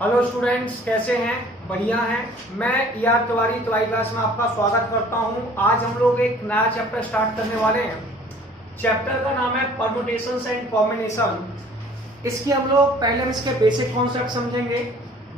Hello students, कैसे हैं? बढ़िया हैं। मैं ER तिवारी तिवारी क्लास में आपका स्वागत करता हूं। आज हम लोग एक नया चैप्टर स्टार्ट करने वाले हैं। चैप्टर का नाम है परम्यूटेशंस एंड कॉम्बिनेशन। इसकी हम लोग पहले इसके बेसिक कॉन्सेप्ट समझेंगे।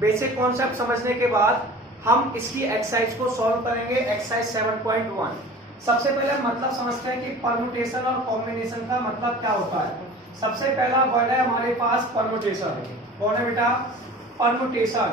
बेसिक कॉन्सेप्ट समझने के बाद हम इसकी एक्सरसाइज को सॉल्व करेंगे। एक्सरसाइज 7.1। सबसे पहले मतलब समझते हैं कि परम्यूटेशन और कॉम्बिनेशन का मतलब क्या होता है। सबसे पहला वर्ड है हमारे पास परम्यूटेशन। कौन है बेटा? परम्यूटेशन।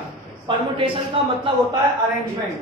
परम्यूटेशन का मतलब होता है अरेंजमेंट।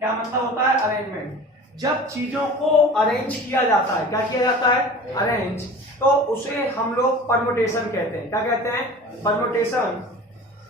क्या मतलब होता है? अरेंजमेंट। जब चीजों को अरेंज किया जाता है, क्या किया जाता है? अरेंज, तो उसे हम लोग परम्यूटेशन कहते हैं। क्या कहते हैं? परम्यूटेशन।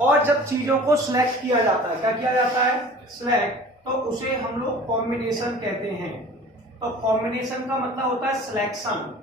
और जब चीजों को सिलेक्ट किया जाता है, क्या किया जाता है? सिलेक्ट, तो उसे हम लोग कॉम्बिनेशन कहते हैं। तो कॉम्बिनेशन का मतलब होता है सिलेक्शन।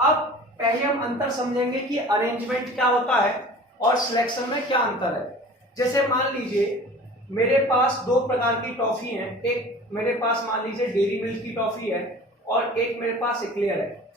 अब पहले हम अंतर समझेंगे कि अरेंजमेंट क्या होता है और सिलेक्शन में क्या अंतर है। जैसे मान लीजिए मेरे पास दो प्रकार की टॉफी है। एक मेरे पास मान लीजिए डेयरी मिल्क की टॉफी है और एक मेरे पास एक्लेयर है।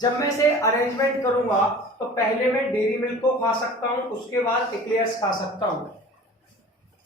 जब मैं इसे अरेंजमेंट करूंगा तो पहले मैं डेयरी मिल्क को खा सकता हूं, उसके बाद एक्लेयर्स खा सकता हूं,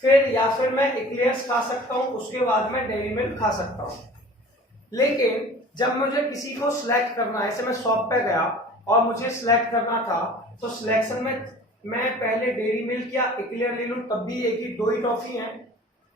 फिर मैं एक्लेयर्स खा सकता हूं, उसके बाद मैं डेयरी मिल्क खा सकता हूं। लेकिन जब मुझे किसी को सिलेक्ट करना है, जैसे मैं शॉप पे गया और मुझे सिलेक्ट करना था, तो सिलेक्शन में मैं पहले डेयरी मिल्क या एक्लेयर ले लूं, तब भी एक ही दो ही टॉफी हैं।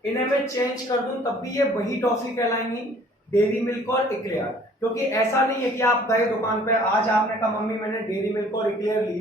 इन्हें मैं चेंज कर दूं तब भी ये वही टॉफी कहलाएंगी, डेयरी मिल्क और एक्लेयर। क्योंकि ऐसा नहीं है कि आप गए दुकान पे, आज आपने कहा मम्मी मैंने डेयरी मिल्क और एक्लेयर ली,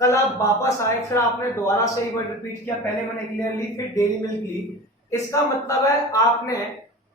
कल आप वापस आए फिर आपने दोबारा से ही वर्ड रिपीट किया, पहले मैंने एक्लेयर ली फिर डेयरी मिल्क ली। इसका मतलब है आपने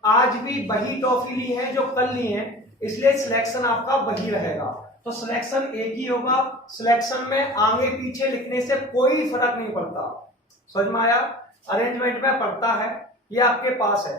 आज भी वही टॉफी ली है जो कल ली है, इसलिए सिलेक्शन आपका वही रहेगा। तो सिलेक्शन एक ही होगा। सिलेक्शन में आगे पीछे लिखने से कोई फर्क नहीं पड़ता। समझ में आया? अरेंजमेंट में पड़ता है, ये आपके पास है।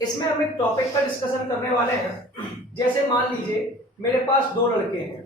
इसमें हम एक टॉपिक पर डिस्कशन करने वाले हैं। जैसे मान लीजिए मेरे पास दो लड़के हैं।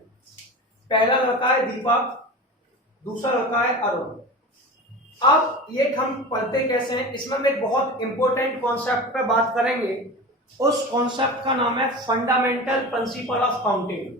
पहला लड़का है दीपक, दूसरा लड़का है अरुण। अब ये हम पढ़ते कैसे हैं, इसमें हम एक बहुत इंपॉर्टेंट कॉन्सेप्ट पे बात करेंगे। उस कॉन्सेप्ट का नाम है फंडामेंटल प्रिंसिपल ऑफ काउंटिंग।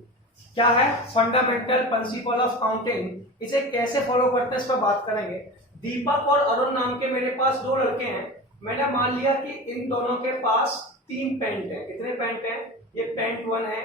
क्या है? Fundamental principle of counting. इसे कैसे फॉलो करते हैं इस पर बात करेंगे। दीपक और अरुण नाम के मेरे पास दो लड़के हैं। मैंने मान लिया कि इन दोनों के पास तीन पेंट है। कितने पेंट हैं? ये पेंट 1 है,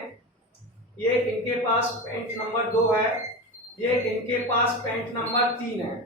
ये इनके पास पेंट नंबर 2 है, ये इनके पास पेंट नंबर 3 है।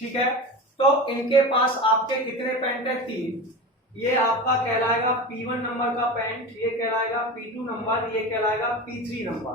ठीक है, तो इनके पास आपके कितने पेंट है? 3। ये आपका कहलाएगा P1 नंबर का पेंट, ये कहलाएगा P2 नंबर, ये कहलाएगा P3 नंबर।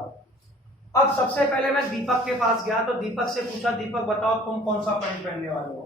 अब सबसे पहले मैं दीपक के पास गया तो दीपक से पूछा, दीपक बताओ तुम कौन सा पेंट पहनने वाले हो?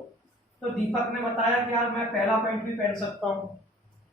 तो दीपक ने बताया कि यार मैं पहला पेंट भी पहन सकता हूँ,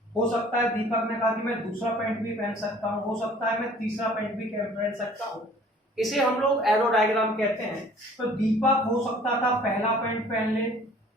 हो सकता है दीपक ने कहा कि मैं दूसरा पेंट भी पहन सकता हूँ, हो सकता है मैं तीसरा पेंट भी पहन सकता हूँ। इसे हम लोग एरो डायग्राम कहते हैं। तो दीपक हो सकता था पहला पेंट पहन ले,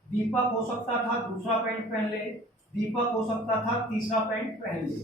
दीपक हो सकता था दूसरा पेंट पहन ले, दीपक हो सकता था तीसरा पेंट पहन ले।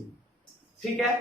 ठीक है,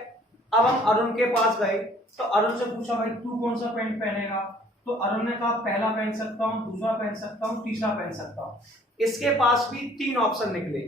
अब हम अरुण के पास गए तो अरुण से पूछा भाई तू कौन सा पेंट पहनेगा? तो अरुण ने कहा पहला पहन सकता हूँ, दूसरा पहन सकता हूँ, तीसरा पहन सकता हूँ। इसके पास भी 3 ऑप्शन निकले।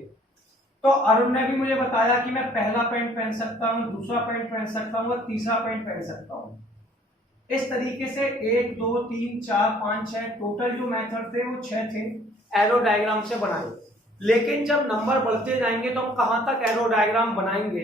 तो अरुण ने भी मुझे बताया कि मैं पहला पेंट पहन सकता हूँ, दूसरा पेंट पहन सकता हूँ और तीसरा पेंट पहन सकता हूँ। इस तरीके से 1 2 3 4 5 6 टोटल जो मेथड थे वो 6 थे, एरो डायग्राम से बनाए। लेकिन जब नंबर बढ़ते जाएंगे तो हम कहां तक एरो डायग्राम बनाएंगे,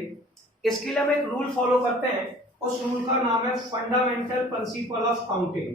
इसके लिए हम एक रूल फॉलो करते हैं। उस रूल का नाम है fundamental principle of counting.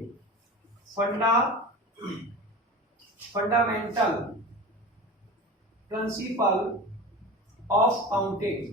Fundamental principle of counting.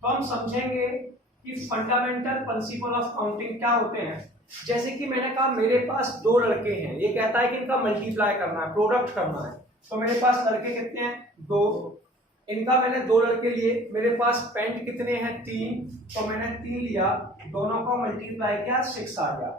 तो हम समझेंगे कि फंडामेंटल प्रिंसिपल ऑफ काउंटिंग क्या होते हैं। जैसे कि मैंने कहा मेरे पास दो लड़के हैं, ये कहता है कि इनका मल्टीप्लाई करना है, प्रोडक्ट करना है। तो मेरे पास लड़के कितने हैं? 2। इनका मैंने 2 लड़के लिए, मेरे पास पेंट कितने हैं? 3। तो मैंने 3 लिया, दोनों को मल्टीप्लाई किया, 6 आ गया।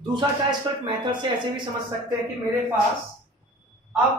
दूसरा ट्राइस्पेक्ट मेथड से ऐसे भी समझ सकते हैं कि मेरे पास अब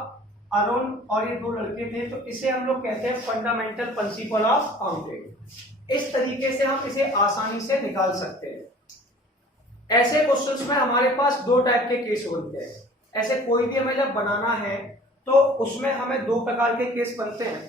अरुण और ये 2 लड़के थे, तो इसे हम लोग कहते हैं फंडामेंटल प्रिंसिपल ऑफ काउंटिंग। इस तरीके से हम इसे आसानी से निकाल सकते हैं। ऐसे क्वेश्चंस में हमारे पास 2 टाइप के केस होते हैं। ऐसे कोई भी हमें जब बनाना है तो उसमें हमें 2 प्रकार के केस बनते हैं।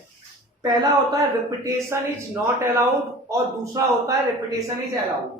पहला होता है रिपीटेशन इज नॉट अलाउड और दूसरा होता है रिपीटेशन इज अलाउड।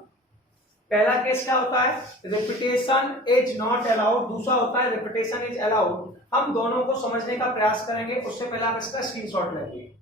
पहला केस क्या होता है, रिपीटेशन इज नॉट अलाउड, दूसरा होता है रिपीटेशन इज अलाउड। हम दोनों को समझने का प्रयास करेंगे, उससे पहले आप इसका स्क्रीनशॉट लेंगे।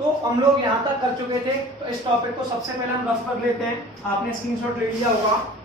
तो हम लोग यहां तक कर चुके थे, तो इस टॉपिक को सबसे पहले हम रफ कर लेते हैं। आपने स्क्रीनशॉट ले लिया होगा।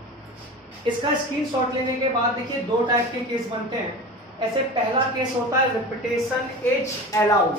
इसका स्क्रीनशॉट लेने के बाद देखिए दो टाइप के केस बनते हैं। ऐसे पहला केस होता है रिपीटेशन इज अलाउड,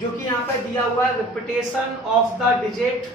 जो कि यहाँ पे दिया हुआ है repetition of the digit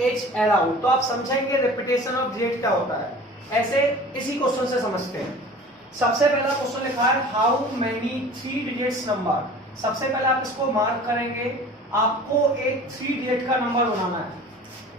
is allowed. तो आप समझेंगे रिपीटेशन ऑफ डिजिट क्या होता है। ऐसे इसी क्वेश्चन से समझते हैं। सबसे पहला क्वेश्चन लिखा है हाउ मेनी 3 डिजिट्स नंबर। सबसे पहले आप इसको मार्क करेंगे, आपको एक 3 डिजिट का नंबर बनाना है।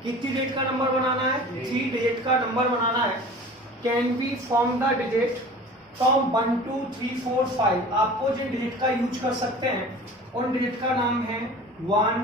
कितनी डिजिट का नंबर बनाना है, 3 डिजिट का नंबर बनाना है। Can be form the digit from 1 2 3 4 5। आपको जिन डिजिट का यूज कर सकते हैं उन डिजिट का नाम है 1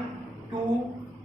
2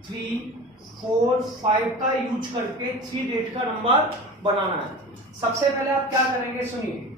3 4 5 का यूज करके 3 डिजिट का नंबर बनाना है। सबसे पहले आप क्या करेंगे सुनिए,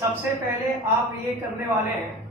सबसे पहले आप ये करने वाले हैं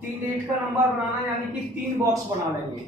3 डिजिट का नंबर बनाना, यानी कि 3 बॉक्स बना लेंगे।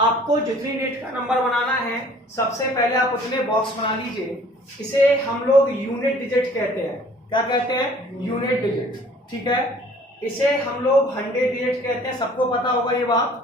आपको जितनी डिजिट का नंबर बनाना है सबसे पहले आप उतने बॉक्स बना लीजिए। इसे हम लोग यूनिट डिजिट कहते हैं। क्या कहते हैं, यूनिट डिजिट। ठीक है, इसे हम लोग 100 डिजिट कहते हैं, सबको पता होगा ये बात।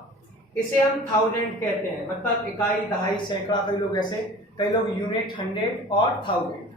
इसे हम 1000 कहते हैं, मतलब इकाई, दहाई, सैकड़ा, कई लोग ऐसे, कई लोग यूनिट, 100 और 1000।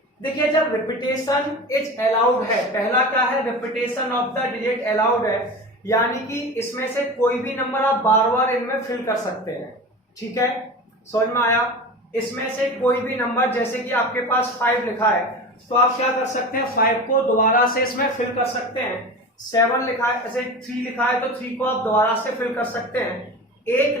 देखिए जब रिपीटेशन इज अलाउड है, पहला क्या है, repetition of the digit allowed है, यानी कि इसमें से कोई भी नंबर आप बार बार इनमें फिल कर सकते हैं। ठीक है, समझ में आया। इसमें से कोई भी नंबर, जैसे कि आपके पास 5 लिखा है, तो आप क्या कर सकते हैं, 5 को दोबारा से इसमें फिल कर सकते हैं। 7 लिखा है, ऐसे 3 लिखा है, तो 3 को आप दोबारा से फिल कर सकते हैं। एक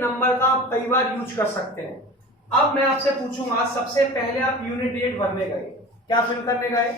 नंबर का आप कई बार यूज कर सकते हैं। अब मैं आपसे पूछूंगा, सबसे पहले आप यूनिट डिजिट भरने गए, क्या फिल करने गए,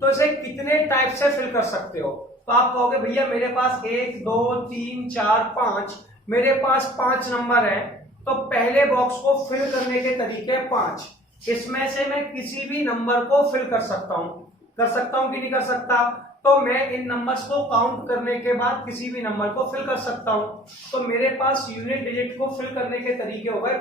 तो इसे कितने टाइप से फिल कर सकते हो। तो आप कहोगे भैया मेरे पास 1 2 3 4 5, मेरे पास 5 नंबर है, तो पहले बॉक्स को फिल करने के तरीके 5। इसमें से मैं किसी भी नंबर को फिल कर सकता हूं कि नहीं कर सकता। तो मैं इन नंबर्स को काउंट करने के बाद किसी भी नंबर को फिल कर सकता हूं। तो मेरे पास यूनिट डिजिट को फिल करने के तरीके हो गए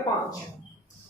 5।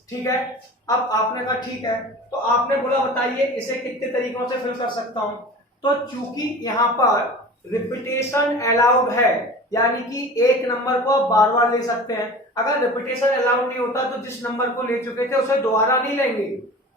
ठीक है, अब आपने कहा ठीक है, तो आपने बोला बताइए इसे कितने तरीकों से फिल कर सकता हूं। तो चूंकि यहां पर रिपीटेशन अलाउड है, यानी कि एक नंबर को आप बार बार ले सकते हैं। अगर रिपीटेशन अलाउड नहीं होता तो जिस नंबर को ले चुके थे उसे दोबारा नहीं लेंगे,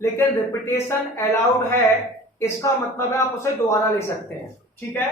लेकिन रिपीटेशन अलाउड है, इसका मतलब है आप उसे दोबारा ले सकते हैं। ठीक है,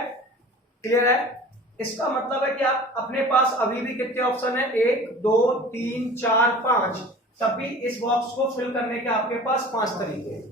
क्लियर है। इसका मतलब है कि आप अपने पास अभी भी कितने ऑप्शन है, 1 2 3 4 5, तब भी इस बॉक्स को फिल करने के आपके पास 5 तरीके।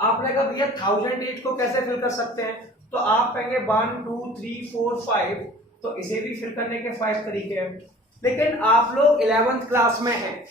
आपने कहा भैया 1000 डिजिट को कैसे फिल कर सकते हैं, तो आप कहेंगे 1 2 3 4 5, तो इसे भी फिल करने के 5 तरीके हैं। लेकिन आप लोग 11th क्लास में हैं,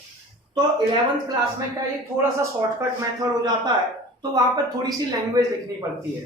तो 11th क्लास में क्या ये थोड़ा सा शॉर्टकट मेथड हो जाता है, तो वहां पर थोड़ी सी लैंग्वेज लिखनी पड़ती है।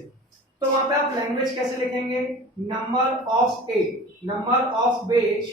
तो वहां पे आप लैंग्वेज कैसे लिखेंगे, number of a, number of ways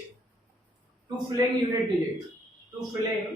to filling unit digit, to filling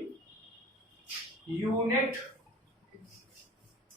unit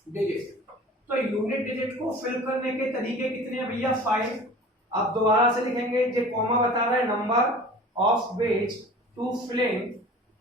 digit. तो यूनिट डिजिट को फिल करने के तरीके कितने हैं भैया, 5। आप दोबारा से लिखेंगे, जो कॉमा बता रहा है, number of ways to filling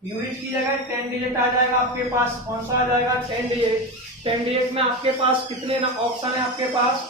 unit की जगह 10 डिजिट आ जाएगा आपके पास। कौन सा आ जाएगा, 10 डिजिट। 10 डिजिट में आपके पास कितने ऑप्शन है, आपके पास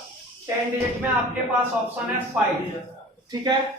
10 डिजिट में आपके पास ऑप्शन है 5। ठीक है,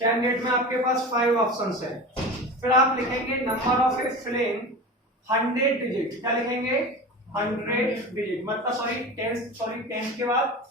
10 डिजिट में आपके पास 5 ऑप्शन है। फिर आप लिखेंगे number of a filling 100 digit. क्या लिखेंगे, 100 डिजिट, मतलब सॉरी 10 के बाद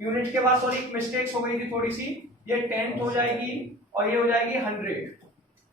यूनिट के बाद सॉरी मिस्टेक्स हो गई थी थोड़ी सी, ये 10th हो जाएगी और ये हो जाएगी 100।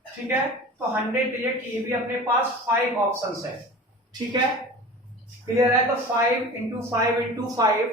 ठीक है, तो 100 डिजिट, ये भी अपने पास 5 ऑप्शंस है। ठीक है, क्लियर है। तो 5 इंटू 5 इंटू 5।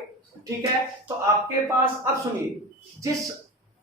ठीक है, तो आपके पास, अब सुनिए, जिस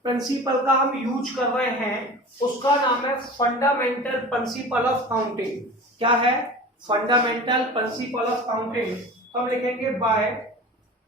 प्रिंसिपल का हम यूज कर रहे हैं उसका नाम है फंडामेंटल प्रिंसिपल ऑफ काउंटिंग। क्या है, फंडामेंटल प्रिंसिपल ऑफ काउंटिंग। तो हम लिखेंगे बाय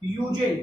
यूजिंग,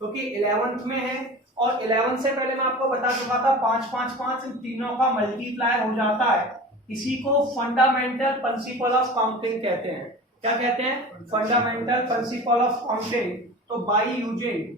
क्योंकि 11th में है और 11th से पहले मैं आपको बता चुका था 5 5 5 इन तीनों का मल्टीप्लाई हो जाता है। इसी को फंडामेंटल प्रिंसिपल ऑफ काउंटिंग कहते हैं। क्या कहते हैं, फंडामेंटल प्रिंसिपल ऑफ काउंटिंग। तो by using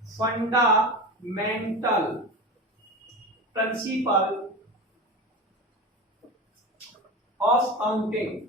fundamental principle of counting.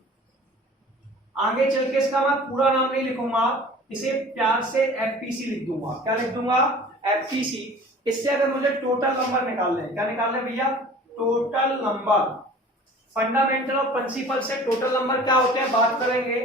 आगे चल के इसका मैं पूरा नाम नहीं लिखूंगा, इसे प्यार से एफपीसी लिख दूंगा। क्या लिख दूंगा? एफपीसी। इससे अगर मुझे टोटल नंबर निकालने हैं, क्या निकालने हैं भैया? Total number. फंडामेंटल और प्रिंसिपल से टोटल नंबर क्या होते हैं बात करेंगे।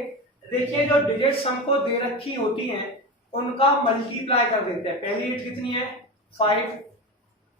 देखिए जो डिजिट्स हमको दे रखी होती हैं उनका मल्टीप्लाई कर देते हैं। पहली डिजिट कितनी है? 5,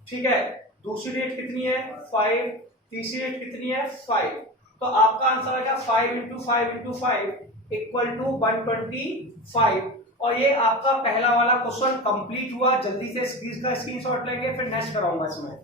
ठीक है। दूसरी डिजिट कितनी है? 5। तीसरी डिजिट कितनी है? 5। तो आपका आंसर आ गया 5 इंटू 5 इंटू 5 इक्वल टू 125। और ये आपका पहला वाला क्वेश्चन कंप्लीट हुआ। जल्दी से इसका स्क्रीनशॉट लेंगे, फिर नेक्स्ट कराऊंगा इसमें।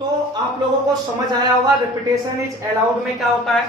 तो आप लोगों को समझ आया होगा रिपीटेशन इज अलाउड में क्या होता है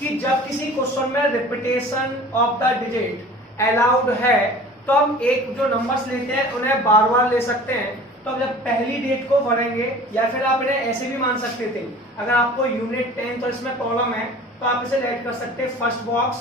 कि जब किसी क्वेश्चन में repetition of the digit allowed है तो हम एक जो नंबर्स लेते हैं उन्हें बार बार ले सकते हैं। तो जब पहली डेट को भरेंगे, या फिर आप इन्हें ऐसे भी मान सकते थे, अगर आपको यूनिट 10 तो इसमें प्रॉब्लम है तो आप इसे ऐड कर सकते हैं फर्स्ट बॉक्स,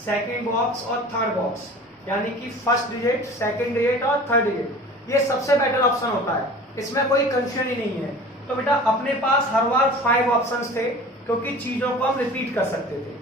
सेकंड बॉक्स और थर्ड बॉक्स, यानी कि फर्स्ट डिजिट, सेकंड डिजिट और थर्ड डिजिट। ये सबसे बेटर ऑप्शन होता है, इसमें कोई कंफ्यूजन ही नहीं है। तो बेटा अपने पास हर बार 5 ऑप्शंस थे क्योंकि चीजों को हम रिपीट कर सकते थे।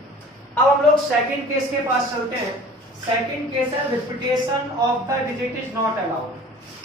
अब हम लोग सेकंड केस के पास चलते हैं। सेकंड केस है repetition of the digit is not allowed.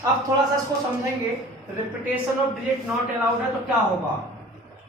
अब थोड़ा सा इसको समझेंगे। Repetition of digit not allowed है तो क्या होगा।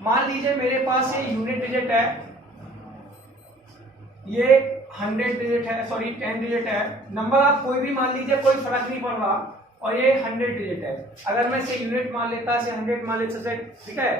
मान लीजिए मेरे पास ये यूनिट डिजिट है, ये 100 डिजिट है, सॉरी 10 डिजिट है। नंबर आप कोई भी मान लीजिए, कोई फर्क नहीं पड़ रहा। और ये 100 डिजिट है। अगर मैं इसे यूनिट मान लेता, इसे 100 मान लेता, ठीक है,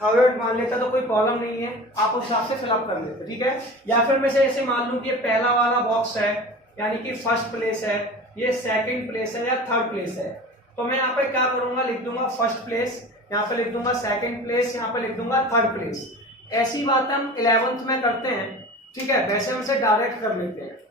1000 मान लेता तो कोई प्रॉब्लम नहीं है, आप उस हिसाब से फिलअप कर लेते, ठीक है। या फिर मैं ऐसे मान लूं कि ये पहला वाला बॉक्स है, यानी कि फर्स्ट प्लेस है, ये सेकंड प्लेस है या थर्ड प्लेस है। तो मैं यहाँ पे क्या करूंगा, लिख दूंगा फर्स्ट प्लेस, यहाँ पे लिख दूंगा सेकंड प्लेस, यहाँ पे लिख दूंगा थर्ड प्लेस। ऐसी बात हम 11th में करते हैं, ठीक है, वैसे हम इसे डायरेक्ट कर लेते हैं।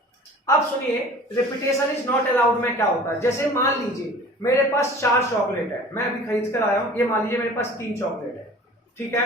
अब सुनिए रिपीटेशन इज नॉट अलाउड में क्या होता है। जैसे मान लीजिए मेरे पास 4 चॉकलेट है, मैं अभी खरीद कर आया हूं, ये मान लीजिए मेरे पास 3 चॉकलेट है, ठीक है।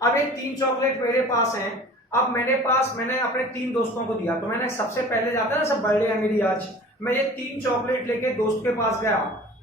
अब ये 3 चॉकलेट मेरे पास हैं। अब मैंने अपने 3 दोस्तों को दिया, तो मैंने सबसे पहले जाता है ना, सब बर्थडे है मेरी आज, मैं ये 3 चॉकलेट लेके दोस्त के पास गया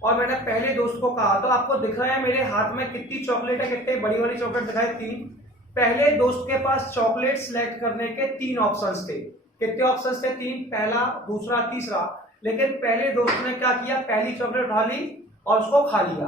और मैंने पहले दोस्त को कहा, तो आपको दिख रहा है मेरे हाथ में कितनी चॉकलेट है, कितने बड़ी वाली चॉकलेट दिखाई, 3। पहले दोस्त के पास चॉकलेट सिलेक्ट करने के 3 ऑप्शंस थे। कितने ऑप्शंस थे? 3, पहला, दूसरा, तीसरा। लेकिन पहले दोस्त ने क्या किया, पहली चॉकलेट उठा ली और उसको खा लिया,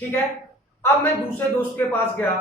ठीक है। अब मैं दूसरे दोस्त के पास गया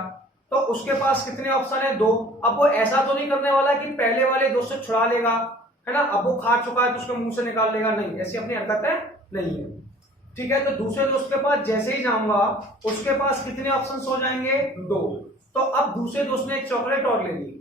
तो उसके पास कितने ऑप्शन है? 2। अब वो ऐसा तो नहीं करने वाला कि पहले वाले दोस्त से छुड़ा लेगा, है ना, अब वो खा चुका है तो उसके मुंह से निकाल लेगा, नहीं, ऐसी अपनी हरकतें नहीं है, ठीक है। तो दूसरे दोस्त के पास जैसे ही जाऊंगा उसके पास कितने ऑप्शन हो जाएंगे? 2। तो अब दूसरे दोस्त ने एक चॉकलेट और ले ली,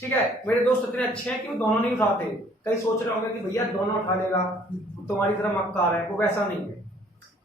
ठीक है। मेरे दोस्त इतने अच्छे हैं कि वो दोनों नहीं उठाते। कई सोच रहे होंगे कि भैया दोनों उठा लेगा, तुम्हारी तरह मक्कार है, वो वैसा नहीं है।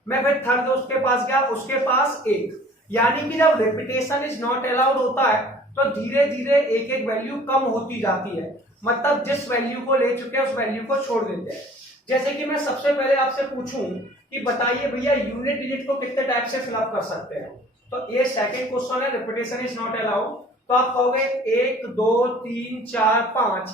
मैं फिर थर्ड दोस्त के पास गया, उसके पास 1। यानी कि जब रिपीटेशन इज नॉट अलाउड होता है तो धीरे धीरे एक एक वैल्यू कम होती जाती है, मतलब जिस वैल्यू को ले चुके हैं उस वैल्यू को छोड़ देते हैं। जैसे कि मैं सबसे पहले आपसे पूछूं कि बताइए भैया यूनिट डिजिट को कितने टाइप से फिलअप कर सकते हैं, तो ये सेकंड क्वेश्चन है, रिपीटेशन इज नॉट अलाउड। तो आप कहोगे 1 2 3 4 5,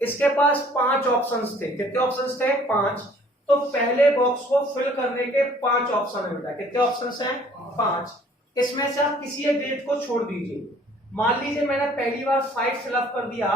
इसके पास 5 ऑप्शंस थे। कितने ऑप्शंस थे? 5। तो पहले बॉक्स को फिल करने के 5 ऑप्शन है बेटा। कितने ऑप्शंस हैं? 5। इसमें से आप किसी एक डेट को छोड़ दीजिए। मान लीजिए मैंने पहली बार 5 फिलअप कर दिया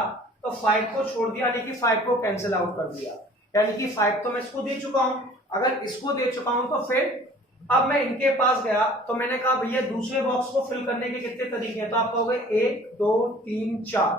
तो 5 को छोड़ दिया, यानी कि 5 को कैंसिल आउट कर दिया, यानी कि 5 तो मैं इसको दे चुका हूं। अगर इसको दे चुका हूं तो फिर अब मैं इनके पास गया तो मैंने कहा भैया दूसरे बॉक्स को फिल करने के कितने तरीके हैं, तो आप कहोगे 1 2 3 4।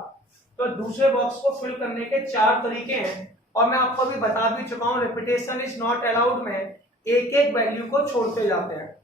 तो दूसरे बॉक्स को फिल करने के 4 तरीके हैं और मैं आपको अभी बता भी चुका हूं रिपीटेशन इज नॉट अलाउड में एक एक वैल्यू को छोड़ते जाते हैं,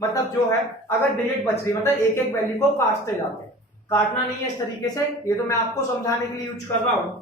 मतलब जो है अगर डिजिट बच रही मतलब एक एक वैल्यू को काटते जाते हैं। काटना नहीं है इस तरीके से, ये तो मैं आपको समझाने के लिए यूज कर रहा हूं।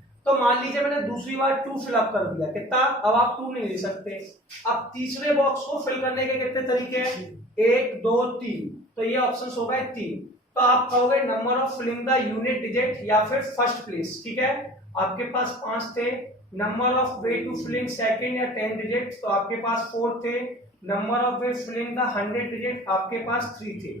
तो मान लीजिए मैंने दूसरी बार 2 फिलअप कर दिया, कितना, अब आप 2 नहीं ले सकते। अब तीसरे बॉक्स को फिल करने के कितने तरीके हैं? 1 2 3, तो ये ऑप्शन हो गए 3। तो आप कहोगे number of filling the unit digit या फिर फर्स्ट प्लेस, ठीक है। आपके पास 5 थे। Number of way to filling second या 10 डिजिट, तो आपके पास 4 थे। Number of way filling the 100 digit, आपके पास 3 थे।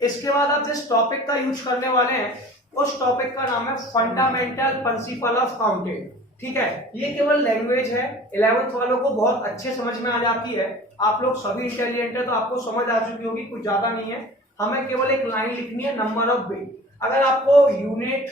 इसके बाद आप जिस टॉपिक का यूज करने वाले हैं उस टॉपिक का नाम है फंडामेंटल प्रिंसिपल ऑफ काउंटिंग, ठीक है। ये केवल लैंग्वेज है, 11th वालों को बहुत अच्छे समझ में आ जाती है। आप लोग सभी इंटेलिजेंट है तो आपको समझ आ चुकी होगी, कुछ ज्यादा नहीं है। हमें केवल एक लाइन लिखनी है, नंबर ऑफ बिट। अगर आपको यूनिट,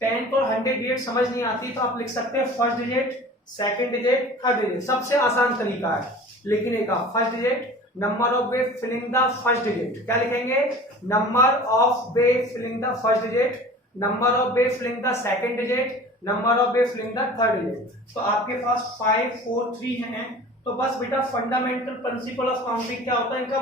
10 और 100 डिजिट समझ नहीं आती तो आप लिख सकते हैं first digit, second digit, third digit. सबसे आसान तरीका है लिखने का first digit, number of way filling the first digit. क्या लिखेंगे? Number of way filling the first digit, number of way filling the second digit, number of way filling the third digit. तो आपके पास 5, 4, 3 हैं, तो बस बेटा फंडामेंटल प्रिंसिपल ऑफ काउंटिंग क्या होता है? इनका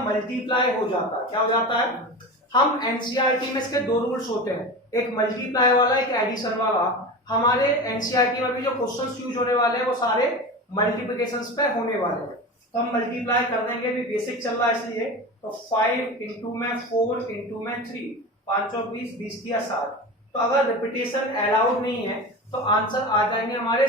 मल्टीप्लाई हो जाता है। क्या हो जाता है? हम एनसीईआरटी में इसके दो रूल्स होते हैं, एक मल्टीप्लाई वाला, एक एडिशन वाला। हमारे एनसीईआरटी में भी जो क्वेश्चंस यूज होने वाले हैं वो सारे मल्टीप्लिकेशंस पे होने वाले हैं। तो हम मल्टीप्लाई कर देंगे, भी बेसिक चल रहा है इसलिए। तो 5 इंटू में 4 इंटू में 3, 5 और 20, 20 किया 60। तो अगर रिपीटेशन अलाउड नहीं है तो आंसर आ जाएंगे हमारे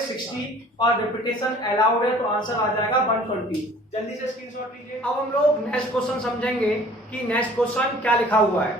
60, और रिपीटेशन अलाउड है तो आंसर आ जाएगा 120। जल्दी से स्क्रीनशॉट लीजिए। अब हम लोग नेक्स्ट क्वेश्चन समझेंगे कि नेक्स्ट क्वेश्चन क्या लिखा हुआ है।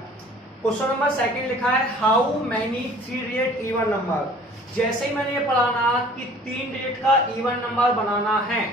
क्वेश्चन नंबर सेकंड लिखा है how many 3 digit even number. जैसे ही मैंने ये पढ़ा ना कि 3 डिजिट का इवन नंबर बनाना है,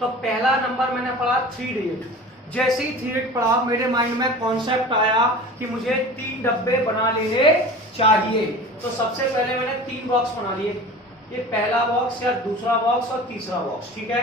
तो पहला नंबर मैंने पढ़ा 3 डिजिट। जैसे ही 3 डिजिट पढ़ा मेरे माइंड में कॉन्सेप्ट आया कि मुझे 3 डब्बे बना लेने चाहिए। तो सबसे पहले मैंने 3 बॉक्स बना लिए, ये पहला बॉक्स या दूसरा बॉक्स और तीसरा बॉक्स। ठीक है,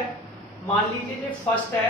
मान लीजिए ये फर्स्ट है,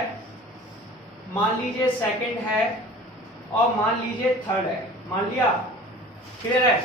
मान लीजिए सेकंड है, और मान लीजिए थर्ड है। मान लिया? क्लियर है?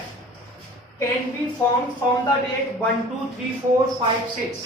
Can be found from the date 1 2 3 4 5 6।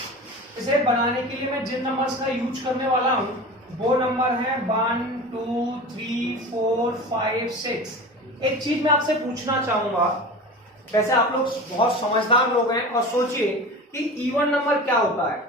इसे बनाने के लिए मैं जिन नंबर्स का यूज करने वाला हूं वो नंबर है 1 2 3 4 5 6। एक चीज मैं आपसे पूछना चाहूंगा, वैसे आप लोग बहुत समझदार लोग हैं, और सोचिए कि इवन नंबर क्या होता है।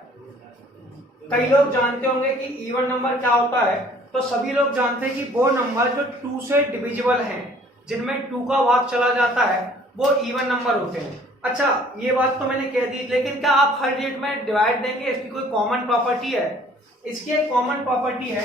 कई लोग जानते होंगे कि इवन नंबर क्या होता है। तो सभी लोग जानते हैं कि वो नंबर जो 2 से डिविजिबल हैं, जिनमें 2 का भाग चला जाता है, वो इवन नंबर होते हैं। अच्छा, ये बात तो मैंने कह दी, लेकिन क्या आप हर डिजिट में डिवाइड देंगे? इसकी कोई कॉमन प्रॉपर्टी है? इसकी एक कॉमन प्रॉपर्टी है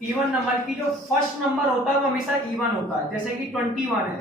इवन नंबर की, जो फर्स्ट नंबर होता है वो हमेशा इवन होता है। जैसे कि 21 है,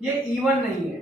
ये इवन नहीं है,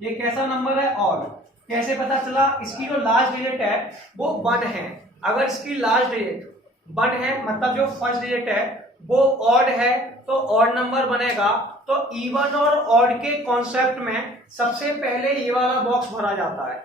ये कैसा नंबर है? ऑड। कैसे पता चला? इसकी जो लास्ट डिजिट है वो 1 है। अगर इसकी लास्ट डिजिट 1 है मतलब जो फर्स्ट डिजिट है वो ऑड है, तो ऑड नंबर बनेगा। तो इवन और ऑड के कॉन्सेप्ट में सबसे पहले ये वाला बॉक्स भरा जाता है।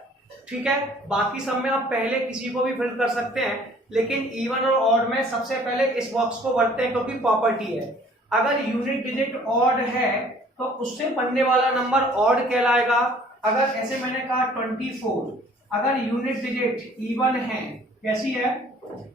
ठीक है, बाकी सब में आप पहले किसी को भी फिल कर सकते हैं, लेकिन इवन और ऑड में सबसे पहले इस बॉक्स को भरते हैं क्योंकि प्रॉपर्टी है। अगर यूनिट डिजिट ऑड है तो उससे बनने वाला नंबर ऑड कहलाएगा। अगर ऐसे मैंने कहा 24, अगर यूनिट डिजिट इवन है, कैसी है?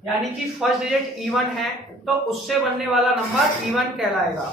यानी कि फर्स्ट डिजिट इवन है, तो उससे बनने वाला नंबर इवन कहलाएगा।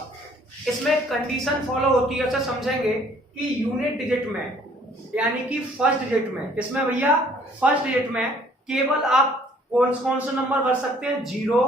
इसमें कंडीशन फॉलो होती है, अच्छा समझेंगे कि यूनिट डिजिट में यानी कि फर्स्ट डिजिट में, किसमें भैया? फर्स्ट डिजिट में केवल आप कौन कौन से नंबर भर सकते हैं? 0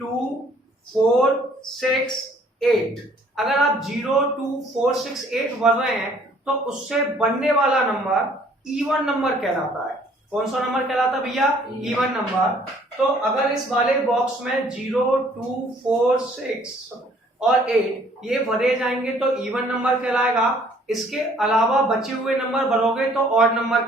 2 4 6 8। अगर आप 0 2 4 6 8 भर रहे हैं तो उससे बनने वाला नंबर इवन नंबर कहलाता है। कौन सा नंबर कहलाता है भैया? Even number. तो अगर इस वाले बॉक्स में 0 2 4 6 और 8 ये भरे जाएंगे तो इवन नंबर कहलाएगा। इसके अलावा बचे हुए नंबर भरोगे तो ऑड नंबर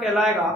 कहलाएगा।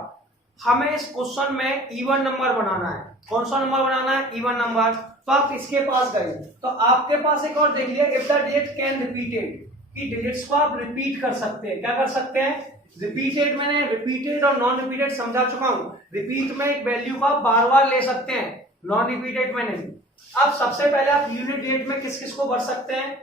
हमें इस क्वेश्चन में इवन नंबर बनाना है। कौन सा नंबर बनाना है? Even number. तो आप इसके पास गए तो आपके पास एक और देख लिया, if the digit can repeated, कि डिजिट्स को आप रिपीट कर सकते हैं। क्या कर सकते हैं? रिपीटेड। मैंने रिपीटेड और नॉन रिपीटेड समझा चुका हूं। रिपीट में एक वैल्यू को आप बार बार ले सकते हैं, नॉन रिपीटेड में नहीं। अब सबसे पहले आप यूनिट डिजिट में किस किस को भर सकते हैं?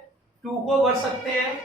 2 को भर सकते हैं,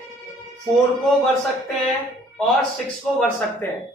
4 को भर सकते हैं और 6 को भर सकते हैं।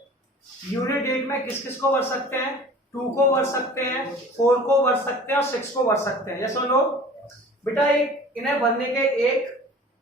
यूनिट डिजिट में किस किस को भर सकते हैं? 2 को भर सकते हैं, 4 को भर सकते हैं और 6 को भर सकते हैं। यस और नो? बेटा एक इन्हें भरने के 1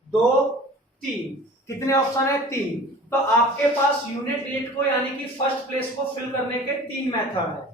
2 3 कितने ऑप्शन है? 3। तो आपके पास यूनिट डिजिट को यानी कि फर्स्ट प्लेस को फिल करने के 3 मेथड है।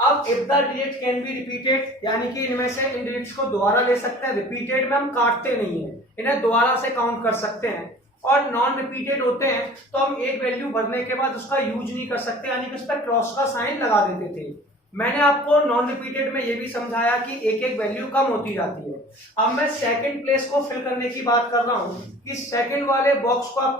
अब if the digit can be repeated, यानी कि इनमें से इन डिजिट्स को दोबारा ले सकते हैं। रिपीटेड में हम काटते नहीं है, इन्हें दोबारा से काउंट कर सकते हैं। और नॉन रिपीटेड होते हैं तो हम एक वैल्यू भरने के बाद उसका यूज नहीं कर सकते, यानी कि उस पर क्रॉस का साइन लगा देते थे। मैंने आपको नॉन रिपीटेड में यह भी समझाया कि एक एक वैल्यू कम होती जाती है। अब मैं सेकंड प्लेस को फिल करने की बात कर रहा हूं कि सेकंड वाले बॉक्स को आप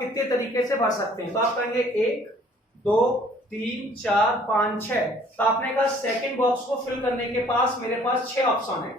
कितने तरीके से भर सकते हैं। तो आप कहेंगे 1 2 3 4 5 6। तो आपने कहा सेकंड बॉक्स को फिल करने के पास मेरे पास 6 ऑप्शन है।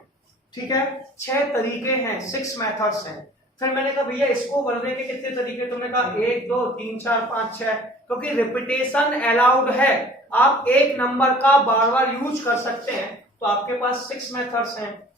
ठीक है, 6 तरीके हैं, 6 मेथड्स हैं। फिर मैंने कहा भैया इसको भरने के कितने तरीके, तुमने कहा 1 2 3 4 5 6, क्योंकि रिपीटेशन अलाउड है, आप एक नंबर का बार बार यूज कर सकते हैं, तो आपके पास 6 मेथड्स हैं।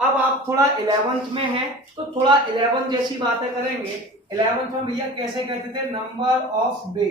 अब आप थोड़ा 11th में हैं तो थोड़ा 11 जैसी बातें करेंगे। 11th में भैया कैसे कहते थे, नंबर ऑफ वे,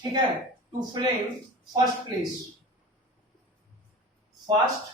ठीक है, to filling first place, first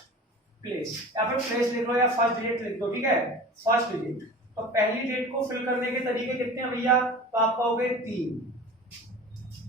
place, या फिर प्लेस लिख लो या फर्स्ट डिजिट लिख दो, ठीक है, फर्स्ट डिजिट। तो पहली डिजिट को फिल करने के तरीके कितने हैं भैया, तो आप पाओगे 3।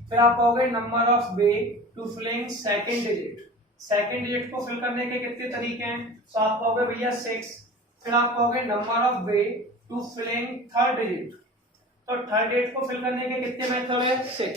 फिर आप पाओगे number of way to filling second digit, second digit को फिल करने के कितने तरीके हैं, तो आप पाओगे भैया 6। फिर आप पाओगे number of way to filling third digit, तो थर्ड डिजिट को फिल करने के कितने मेथड है, 6,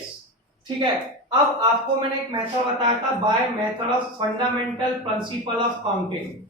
ठीक है। अब आपको मैंने एक मेथड बताया था, by method of fundamental principle of counting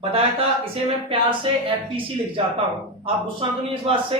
बताया था, इसे मैं प्यार से एफपीसी लिख जाता हूं, आप गुस्सा तो नहीं इस बात से,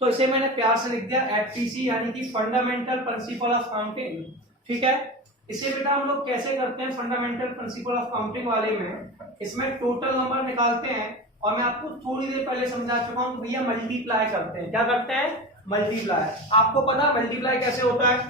तो इसे मैंने प्यार से लिख दिया एफपीसी, यानी कि फंडामेंटल प्रिंसिपल ऑफ काउंटिंग, ठीक है। इसे बेटा हम लोग कैसे करते हैं फंडामेंटल प्रिंसिपल ऑफ काउंटिंग वाले में, इसमें टोटल नंबर निकालते हैं, और मैं आपको थोड़ी देर पहले समझा चुका हूं भैया मल्टीप्लाई करते हैं, क्या करते हैं, मल्टीप्लाई। आपको पता मल्टीप्लाई कैसे होता है,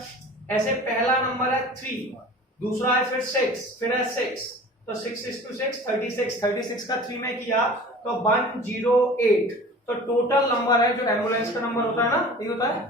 ऐसे पहला नंबर है 3, दूसरा है फिर 6, फिर है 6, तो 6 6 36, 36 का 3 में किया तो 108, तो टोटल नंबर है, जो एम्बुलेंस का नंबर होता है ना, ये होता है,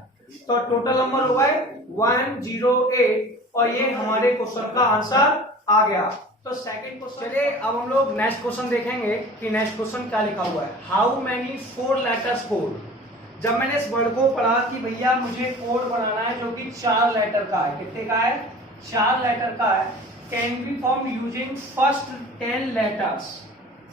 तो टोटल नंबर हुआ है 108, और ये हमारे क्वेश्चन का आंसर आ गया। तो सेकंड क्वेश्चन, चलिए अब हम लोग नेक्स्ट क्वेश्चन देखेंगे कि नेक्स्ट क्वेश्चन क्या लिखा हुआ है, हाउ मेनी 4 लेटर्स कोड। जब मैंने इस वर्ड को पढ़ा कि भैया मुझे कोड बनाना है जो कि 4 लेटर का है, कितने का है, 4 लेटर का है, can be form using first 10 letters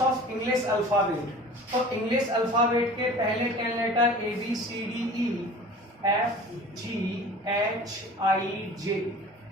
of English alphabet. तो इंग्लिश अल्फाबेट के पहले 10 letter A B C D E F G H I J,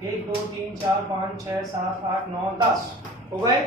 1 2 3 4 5 6 7 8 9 10 हो गए।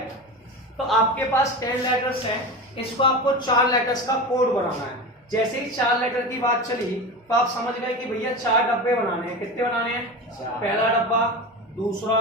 तो आपके पास 10 लेटर्स हैं, इसको आपको 4 लेटर्स का कोड बनाना है। जैसे ही 4 लेटर की बात चली तो आप समझ गए कि भैया 4 डब्बे बनाने हैं, कितने बनाने हैं, पहला डब्बा, दूसरा,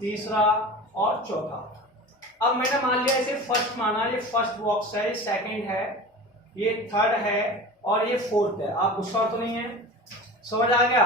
तीसरा और चौथा। अब मैंने मान लिया इसे फर्स्ट माना, ये फर्स्ट बॉक्स है, ये सेकंड है, ये थर्ड है और ये फोर्थ है। आप गुस्सा तो नहीं है, समझ आ गया।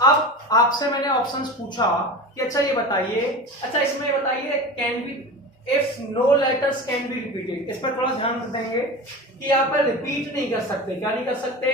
अब आपसे मैंने ऑप्शंस पूछा कि अच्छा ये बताइए, अच्छा इसमें बताइए can be if no letters can be repeated, इस पर थोड़ा ध्यान देंगे कि यहाँ पर रिपीट नहीं कर सकते, क्या नहीं कर सकते,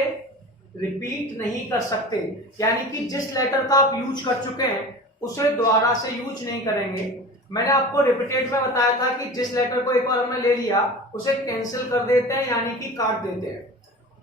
रिपीट नहीं कर सकते, यानी कि जिस लेटर का आप यूज कर चुके हैं उसे दोबारा से यूज नहीं करेंगे। मैंने आपको रिपीटेड में बताया था कि जिस लेटर को एक बार हमने ले लिया उसे कैंसिल कर देते हैं, यानी कि काट देते हैं,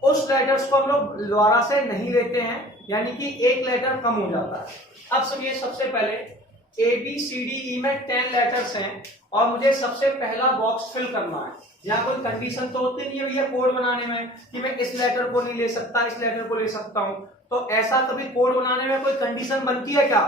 उस लेटर्स को हम लोग दोबारा से नहीं लेते हैं, यानी कि एक लेटर कम हो जाता है। अब सुनिए, सबसे पहले ए बी सी डी ई में 10 लेटर्स हैं और मुझे सबसे पहला बॉक्स फिल करना है। यहाँ कोई कंडीशन तो होती नहीं है भैया कोड बनाने में कि मैं इस लेटर को नहीं ले सकता, इस लेटर को ले सकता हूं, तो ऐसा कभी कोड बनाने में कोई कंडीशन बनती है क्या,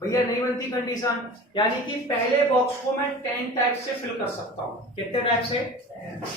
भैया नहीं बनती कंडीशन। यानी कि पहले बॉक्स को मैं 10 टाइप से फिल कर सकता हूँ, कितने टाइप से,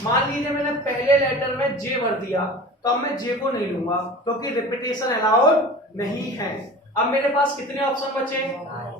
मान लीजिए मैंने पहले लेटर में जे भर दिया तो अब मैं जे को नहीं लूंगा क्योंकि रिपीटेशन अलाउड नहीं है। अब मेरे पास कितने ऑप्शन बचे,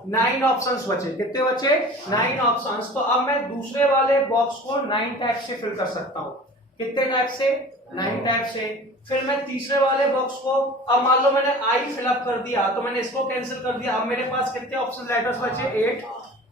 9 ऑप्शंस बचे, कितने बचे, 9 ऑप्शंस। तो अब मैं दूसरे वाले बॉक्स को 9 टाइप से फिल कर सकता हूँ, कितने टाइप से, 9 टाइप से। फिर मैं तीसरे वाले बॉक्स को, अब मान लो मैंने आई फिलअप कर दिया तो मैंने इसको कैंसिल कर दिया, अब मेरे पास कितने ऑप्शन लेटर्स बचे, 8।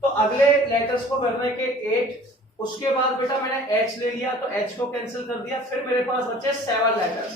तो अगले लेटर्स को भरने के 8, उसके बाद बेटा मैंने एच ले लिया तो एच को कैंसिल कर दिया, फिर मेरे पास बचे 7 लेटर्स।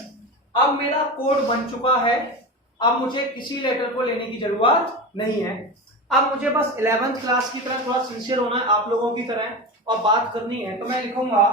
अब मेरा कोड बन चुका है, अब मुझे किसी लेटर को लेने की जरूरत नहीं है। अब मुझे बस 11th क्लास की तरह थोड़ा सिंसियर होना है आप लोगों की तरह और बात करनी है, तो मैं लिखूंगा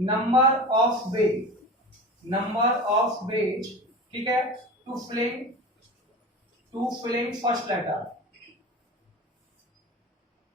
number of way, number of ways, ठीक है, to filling first letter,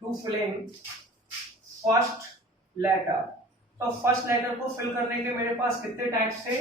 to filling first letter. तो फर्स्ट लेटर को फिल करने के मेरे पास कितने टाइप से,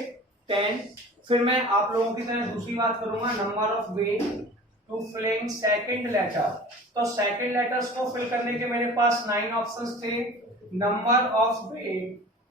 10। फिर मैं आप लोगों की तरह दूसरी बात करूंगा, number of way to filling second letter. तो सेकंड लेटर्स को फिल करने के मेरे पास 9 ऑप्शंस थे, number of way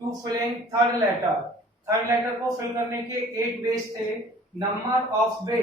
to filling third letter, third letter को फिल करने के 8 वेज थे, number of way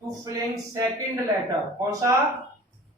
to filling second letter, कौन सा,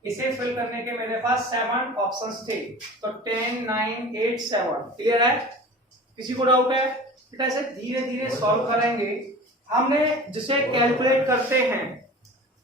इसे फिल करने के मेरे पास 7 ऑप्शंस थे। तो 10 9 8 7, क्लियर है, किसी को डाउट है, ऐसे धीरे धीरे सॉल्व करेंगे। हमने जिसे कैलकुलेट करते हैं,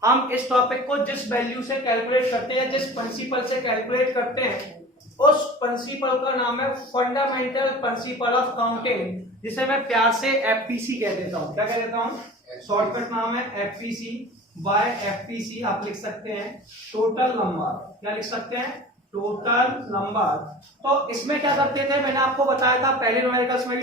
हम इस टॉपिक को जिस वैल्यू से कैलकुलेट करते हैं, जिस प्रिंसिपल से कैलकुलेट करते हैं, उस प्रिंसिपल का नाम है फंडामेंटल प्रिंसिपल ऑफ काउंटिंग, जिसे मैं प्यार से एफपीसी कह देता हूं। क्या कह देता हूं? शॉर्टकट नाम है एफपीसी। बाय एफपीसी आप लिख सकते हैं टोटल नंबर। क्या लिख सकते हैं? Total number. तो इसमें क्या करते थे, मैंने आपको बताया था पहले न्यूमेरिकल्स में भी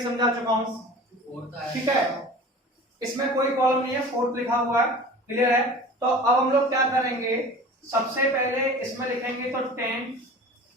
समझा चुका हूं, ठीक है। इसमें कोई प्रॉब्लम नहीं है, फोर्थ लिखा हुआ है, क्लियर है। तो अब हम लोग क्या करेंगे, सबसे पहले इसमें लिखेंगे तो 10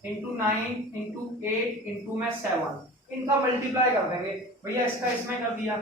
इंटू 9 इंटू 8 इंटू में 7, इनका मल्टीप्लाई कर देंगे। भैया इसका इसमें कर दिया,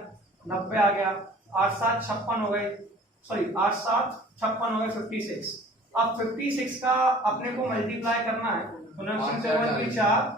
90 आ गया, 8 7 56 हो गए, सॉरी 8 7 56 हो गए, 56। अब 56 का अपने को मल्टीप्लाई करना है, तो 4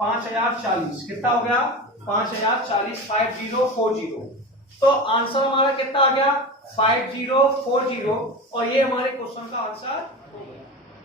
5040, कितना हो गया? 5040, 5040। तो आंसर हमारा कितना आ गया? 5040, और ये हमारे क्वेश्चन का आंसर।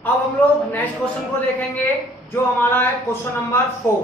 अब हम लोग नेक्स्ट क्वेश्चन को देखेंगे, जो हमारा है क्वेश्चन नंबर 4।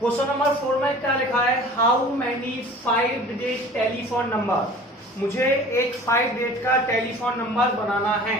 क्वेश्चन नंबर 4 में क्या लिखा है? How many 5 digit telephone number. मुझे एक 5 डिजिट का टेलीफोन नंबर बनाना है।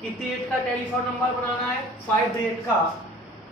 कितनी डिजिट का टेलीफोन नंबर बनाना है? 5 डिजिट का।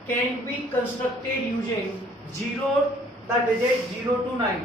Can be constructed using 0 the digit 0 to 9।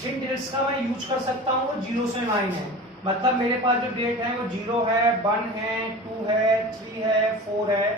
जिन डिजिट्स का मैं यूज कर सकता हूँ वो 0 से 9 है। मतलब मेरे पास जो डेट है वो 0 है, 1 है, 2 है, 3 है, 4 है,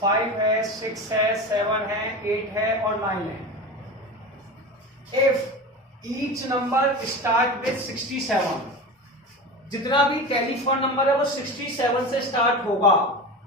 5 है, 6 है, 7 है, 8 है और 9 है। If each number start with 67, जितना भी टेलीफोन नंबर है वो 67 से स्टार्ट होगा।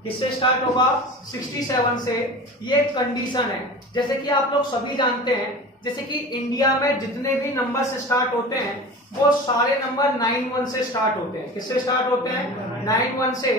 किससे स्टार्ट होगा? 67 से। ये कंडीशन है, जैसे कि आप लोग सभी जानते हैं, जैसे कि इंडिया में जितने भी नंबर से स्टार्ट होते हैं वो सारे नंबर 91 से स्टार्ट होते हैं। किससे स्टार्ट होते हैं? 91 से।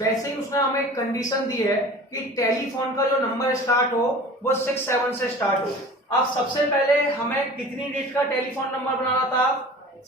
वैसे ही उसने हमें एक कंडीशन दी है कि टेलीफोन का जो नंबर स्टार्ट हो वो 67 से स्टार्ट हो। अब सबसे पहले हमें कितनी डिजिट का टेलीफोन नंबर बनाना था?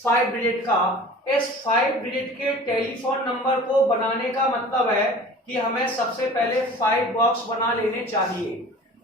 5 डिजिट का। इस 5 डिजिट के टेलीफोन नंबर को बनाने का मतलब है कि हमें सबसे पहले 5 बॉक्स बना लेने चाहिए।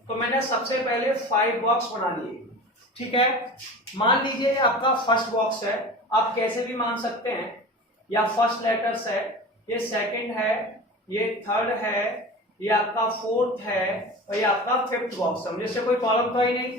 तो मैंने सबसे पहले 5 बॉक्स बना लिए, ठीक है। मान लीजिए आपका फर्स्ट बॉक्स है, आप कैसे भी मान सकते हैं, या फर्स्ट लेटर्स है, ये सेकंड है, ये थर्ड है, ये आपका फोर्थ है, और ये आपका फिफ्थ बॉक्स है। मुझे इससे कोई प्रॉब्लम तो ही नहीं।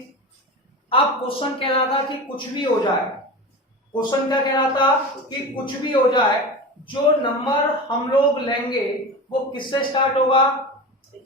अब क्वेश्चन कह रहा था कि कुछ भी हो जाए, क्वेश्चन क्या कह रहा था कि कुछ भी हो जाए, जो नंबर हम लोग लेंगे वो किससे स्टार्ट होगा?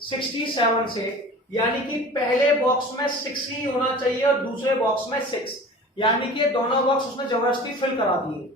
67 से। यानी कि पहले बॉक्स में 6 ही होना चाहिए और दूसरे बॉक्स में 6, यानी कि दोनों बॉक्स उसने जबरदस्ती फिल करा दिए।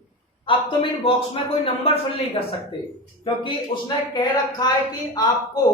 अब तुम इन बॉक्स में कोई नंबर फिल नहीं कर सकते, क्योंकि उसने कह रखा है कि आपको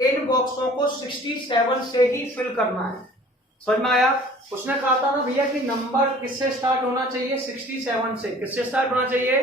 इन बॉक्सों को 67 से ही फिल करना है। समझ में आया? उसने कहा था ना भैया कि नंबर किससे स्टार्ट होना चाहिए? 67 से। किससे स्टार्ट होना चाहिए?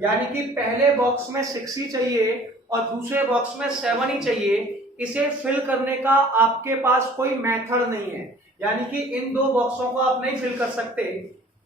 यानी कि पहले बॉक्स में 6 ही चाहिए और दूसरे बॉक्स में 7 ही चाहिए। इसे फिल करने का आपके पास कोई मेथड नहीं है, यानी कि इन दो बॉक्सों को आप नहीं फिल कर सकते।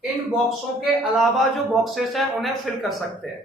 इन बॉक्सों के अलावा जो बॉक्सेस हैं उन्हें फिल कर सकते हैं,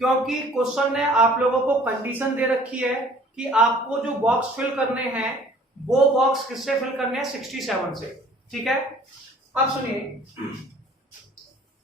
क्योंकि क्वेश्चन ने आप लोगों को कंडीशन दे रखी है कि आपको जो बॉक्स फिल करने हैं वो बॉक्स किससे फिल करने हैं? 67 से, ठीक है। अब सुनिए,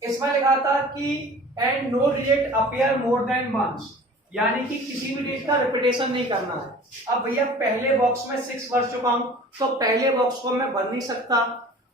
इसमें लिखा था कि and no digit appear more than once, यानी कि किसी भी डिजिट का रिपीटेशन नहीं करना है। अब भैया पहले बॉक्स में 6 भर चुका हूं, तो पहले बॉक्स को मैं भर नहीं सकता।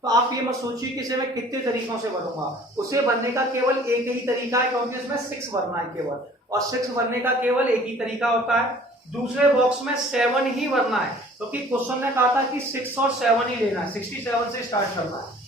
तो आप ये मत सोचिए कि इसे मैं कितने तरीकों से भरूंगा। उसे भरने का केवल एक ही तरीका है, क्योंकि इसमें 6 भरना है केवल, और 6 भरने का केवल एक ही तरीका होता है। दूसरे बॉक्स में 7 ही भरना है, क्योंकि क्वेश्चन ने कहा था कि 6 और 7 ही लेना है, 67 से स्टार्ट करना है।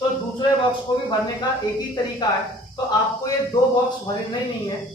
तो दूसरे बॉक्स को भी भरने का एक ही तरीका है। तो आपको ये 2 बॉक्स भरने ही नहीं है,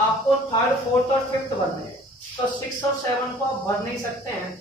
आपको थर्ड, फोर्थ और फिफ्थ भरने हैं। तो 6 और 7 को आप भर नहीं सकते हैं।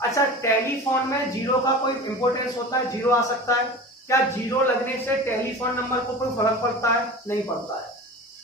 अच्छा, टेलीफोन में 0 का कोई इंपोर्टेंस होता है? 0 आ सकता है क्या? 0 लगने से टेलीफोन नंबर को कोई फर्क पड़ता है? नहीं पड़ता है।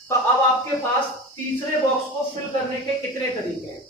तो अब आपके पास तीसरे बॉक्स को फिल करने के कितने तरीके हैं?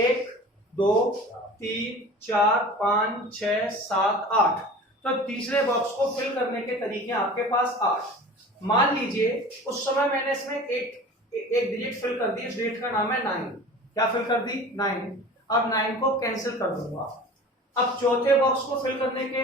1 2 3 4 5 6 7 8। तो तीसरे बॉक्स को फिल करने के तरीके आपके पास 8। मान लीजिए उस समय मैंने इसमें एक डिजिट फिल कर दी, इस डिजिट का नाम है 9। क्या फिल कर दी? 9। अब 9 को कैंसिल कर दूंगा। अब चौथे बॉक्स को फिल करने के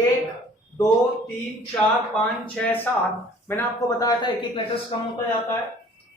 1 2 3 4 5 6 7, मैंने आपको बताया था एक एक लेटर्स कम होता जाता है।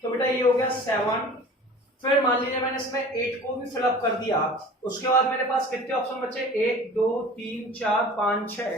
तो बेटा ये हो गया 7। फिर मान लीजिए मैंने इसमें 8 को भी फिलअप कर दिया, उसके बाद मेरे पास कितने ऑप्शन बचे, 1 2 3 4 5 6।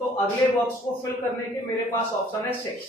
तो अगले बॉक्स को फिल करने के मेरे पास ऑप्शन है 6।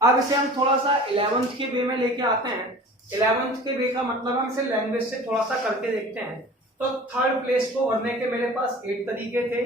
अब इसे हम थोड़ा सा 11th के वे में लेके आते हैं। 11th के वे का मतलब हम इसे लैंग्वेज से थोड़ा सा करके देखते हैं। तो थर्ड प्लेस को भरने के मेरे पास 8 तरीके थे,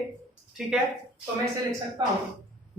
ठीक है। तो मैं इसे लिख सकता हूं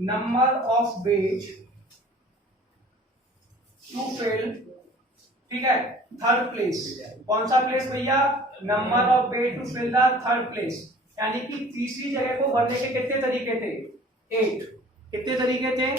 number of ways to fill, ठीक है, थर्ड प्लेस। कौन सा प्लेस भैया, number of ways to fill the third place, यानी कि तीसरी जगह को भरने के कितने तरीके थे, 8। कितने तरीके थे,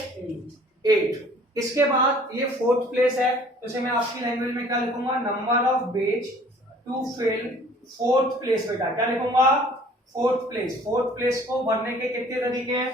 8। इसके बाद ये फोर्थ प्लेस है, तो इसे मैं आपकी लैंग्वेज में क्या लिखूंगा, number of ways to fill fourth place. बेटा क्या लिखूंगा, फोर्थ प्लेस। फोर्थ प्लेस को भरने के कितने तरीके हैं,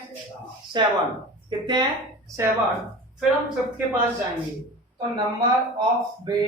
7। कितने हैं, 7। फिर हम फिफ्थ के पास जाएंगे, तो number of way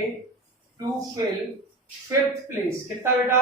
to fill fifth place. कितना बेटा,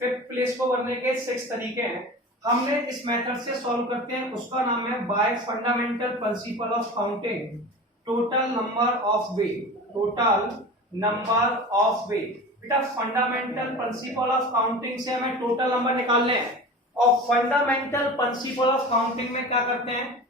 फिफ्थ प्लेस को भरने के 6 तरीके हैं। हमने इस मेथड से सॉल्व करते हैं, उसका नाम है bye fundamental principle of counting total number of way. Total number of वे, बेटा फंडामेंटल प्रिंसिपल ऑफ काउंटिंग से हमें टोटल नंबर निकालने हैं। और फंडामेंटल प्रिंसिपल ऑफ काउंटिंग में क्या करते हैं,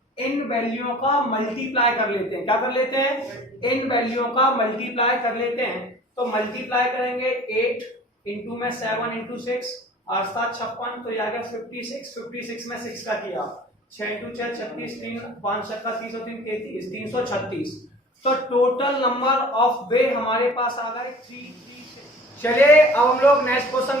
इन वैल्यूओं का मल्टीप्लाई कर लेते हैं। क्या कर लेते हैं, इन वैल्यूओं का मल्टीप्लाई कर लेते हैं। तो मल्टीप्लाई करेंगे 8 इंटू में 7 इंटू 6, 8 7 56, तो ये आ गया 56। 56 में 6 का किया, 6 इंटू 6 36, 3 5 7 30 और 3 33, 336। तो टोटल नंबर ऑफ वे हमारे पास आ गए 336। चलिए अब हम लोग नेक्स्ट क्वेश्चन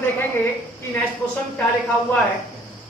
देखेंगे कि नेक्स्ट क्वेश्चन क्या लिखा हुआ है।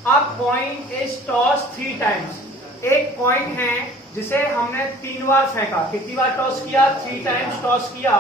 अब कॉइन इज टॉस 3 टाइम्स। एक कॉइन है जिसे हमने 3 बार फेंका। कितनी बार टॉस किया, 3 टाइम्स टॉस किया।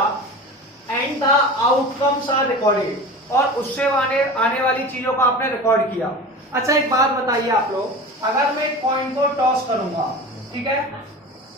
And the outcomes are recorded, और उससे आने वाली चीजों को आपने रिकॉर्ड किया। अच्छा एक बात बताइए आप लोग, अगर मैं कॉइन को टॉस करूंगा, ठीक है,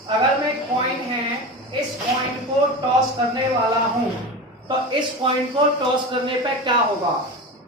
अगर मैं कॉइन है इस कॉइन को टॉस करने वाला हूं, तो इस कॉइन को टॉस करने पर क्या होगा,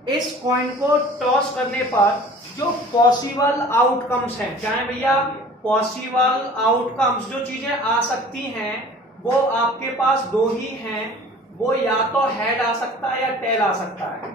इस कॉइन को टॉस करने पर जो पॉसिबल आउटकम्स हैं, क्या है भैया, पॉसिबल आउटकम्स, जो चीजें आ सकती हैं वो आपके पास 2 ही हैं। वो या तो हेड आ सकता है या टेल आ सकता है,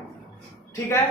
ठीक है।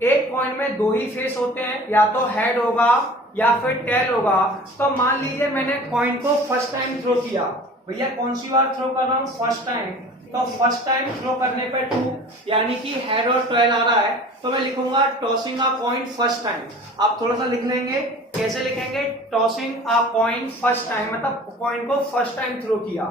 एक कॉइन में 2 ही फेस होते हैं, या तो हेड होगा या फिर टेल होगा। तो मान लीजिए मैंने कॉइन को फर्स्ट टाइम थ्रो किया, भैया कौन सी बार थ्रो कर रहा हूं, फर्स्ट टाइम। तो फर्स्ट टाइम थ्रो करने पे 2, यानी कि हेड और टेल आ रहा है, तो मैं लिखूंगा tossing a coin first time. आप थोड़ा सा लिख लेंगे, कैसे लिखेंगे, tossing a coin first time, मतलब कॉइन को फर्स्ट टाइम थ्रो किया।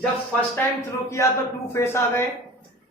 जब फर्स्ट टाइम थ्रो किया तो 2 फेस आ गए।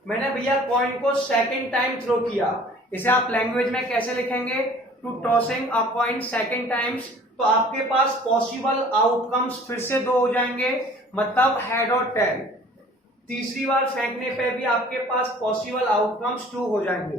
मैंने भैया कॉइन को सेकंड टाइम थ्रो किया, इसे आप लैंग्वेज में कैसे लिखेंगे, to tossing a coin second times. तो आपके पास पॉसिबल आउटकम्स फिर से 2 हो जाएंगे, मतलब हेड और टेल। तीसरी बार फेंकने पे भी आपके पास पॉसिबल आउटकम्स 2 हो जाएंगे।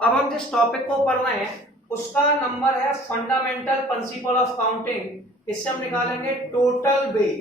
अब हम जिस टॉपिक को पढ़ रहे हैं उसका नंबर है फंडामेंटल प्रिंसिपल ऑफ काउंटिंग। इससे हम निकालेंगे टोटल वेज।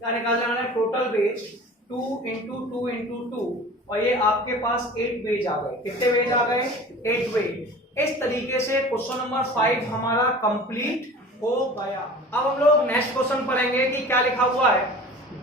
क्या निकालना है, टोटल वेज 2 इंटू 2 इंटू 2, और ये आपके पास 8 वेज आ गए। कितने वेज आ गए, 8 वेज। इस तरीके से क्वेश्चन नंबर 5 हमारा कंप्लीट हो गया। अब हम लोग नेक्स्ट क्वेश्चन पढ़ेंगे कि क्या लिखा हुआ है,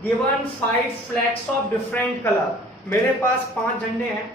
given 5 flags of different colour. मेरे पास 5 झंडे हैं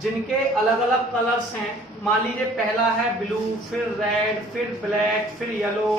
जिनके अलग अलग कलर्स हैं। मान लीजिए पहला है ब्लू, फिर रेड, फिर ब्लैक, फिर येलो,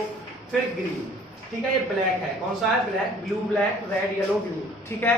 फिर ग्रीन, ठीक है। ये ब्लैक है, कौन सा है, black, blue, black, red, yellow, blue, ठीक है।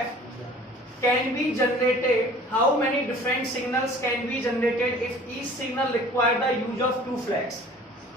Can be generated, how many different signals can be generated if each signal require the use of 2 flags.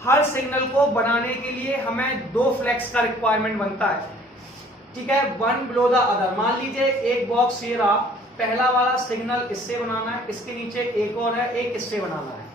Her signal को बनाने के लिए हमें 2 फ्लैग्स का रिक्वायरमेंट बनता है, ठीक है, वन बिलो द अदर। मान लीजिए एक बॉक्स ये रहा, पहला वाला सिग्नल इससे बनाना है, इसके नीचे एक और है, एक इससे बनाना है।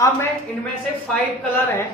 अब मैं इनमें से 5 कलर हैं,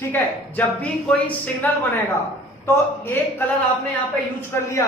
ठीक है। जब भी कोई सिग्नल बनेगा तो एक कलर आपने यहाँ पे यूज कर लिया,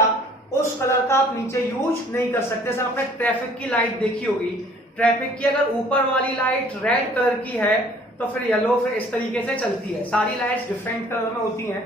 उस कलर का आप नीचे यूज नहीं कर सकते। जैसे आपने ट्रैफिक की लाइट देखी होगी, ट्रैफिक की अगर ऊपर वाली लाइट रेड कलर की है तो फिर येलो, फिर इस तरीके से चलती है। सारी लाइट्स डिफरेंट कलर में होती हैं।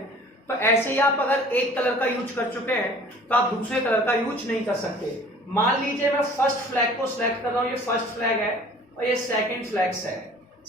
तो ऐसे ही आप अगर एक कलर का यूज कर चुके हैं तो आप दूसरे कलर का यूज नहीं कर सकते। मान लीजिए मैं फर्स्ट फ्लैग को सिलेक्ट कर रहा हूं, ये फर्स्ट फ्लैग है और ये सेकंड फ्लैग्स है।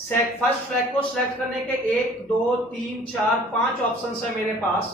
फर्स्ट फ्लैग को सिलेक्ट करने के 1 2 3 4 5 ऑप्शंस है मेरे पास,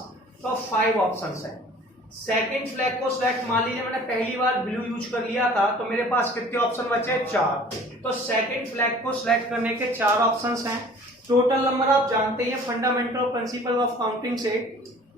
तो 5 ऑप्शंस है। सेकंड फ्लैग को सिलेक्ट, मान लीजिए मैंने पहली बार ब्लू यूज कर लिया था, तो मेरे पास कितने ऑप्शन बचे? 4। तो सेकंड फ्लैग को सिलेक्ट करने के 4 ऑप्शंस हैं। टोटल नंबर आप जानते हैं फंडामेंटल प्रिंसिपल ऑफ काउंटिंग से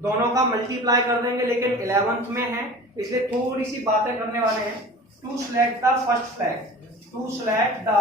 दोनों का मल्टीप्लाई कर देंगे, लेकिन 11th में है इसलिए थोड़ी सी बातें करने वाले हैं। To select the first flag, to select the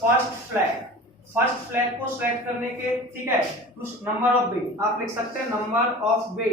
first flag, first flag को सिलेक्ट करने के, ठीक है, नंबर ऑफ वे आप लिख सकते हैं, number of way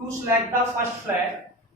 to select the first flag,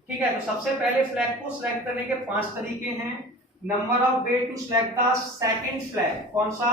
ठीक है। तो सबसे पहले फ्लैग को सिलेक्ट करने के 5 तरीके हैं। Number of way to select the second flag, कौन सा?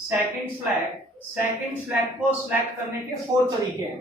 Second flag. सेकंड फ्लैग को सिलेक्ट करने के 4 तरीके हैं।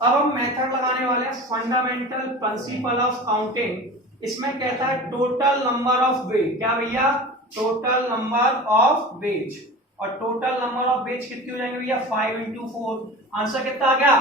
अब हम मेथड लगाने वाले हैं फंडामेंटल प्रिंसिपल ऑफ काउंटिंग। इसमें कहता है टोटल नंबर ऑफ वे, क्या भैया? Total number of veg. और टोटल नंबर ऑफ वेज कितनी हो जाएंगे भैया? 5 into 4। आंसर कितना आ गया?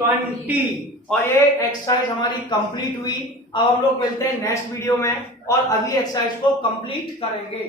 20। और ये एक्सरसाइज हमारी कंप्लीट हुई। अब हम लोग मिलते हैं नेक्स्ट वीडियो में और अगली एक्सरसाइज को कंप्लीट करेंगे।